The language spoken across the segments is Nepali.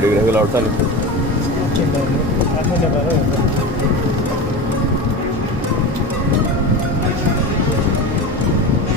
भिडियोग्राफी लाउँछ नि आफ्नो नेपाल हो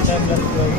टाइम लाग्छ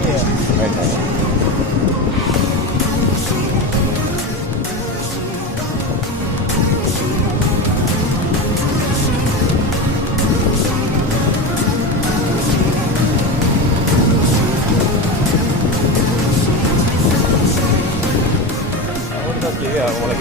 मलाई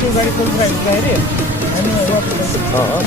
के गाडी खोलिरहेको बाहिर हामी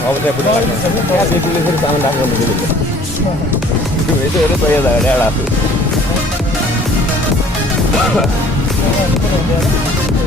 अब त्यहाँ पुरा त्यहाँ फेरि सामान राख्नु यसो हेऱ्यो तयार जाँदा डाँडा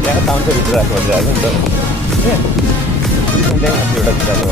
त्यहाँ टाउनभित्र राख्नु भनिरहेको नि त त्यहाँ एउटा कुराले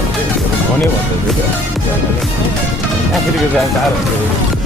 भन्यो भन्दैछु त्यहाँ फेरि साह्रो हुन्छ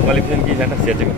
क्वालिफिकेसन के छैन सेचेको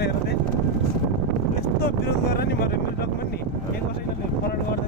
के गर्दैन यस्तो विरोध गरेर नि मेरो डकुमेन्ट नि के कसैले फरवर्ड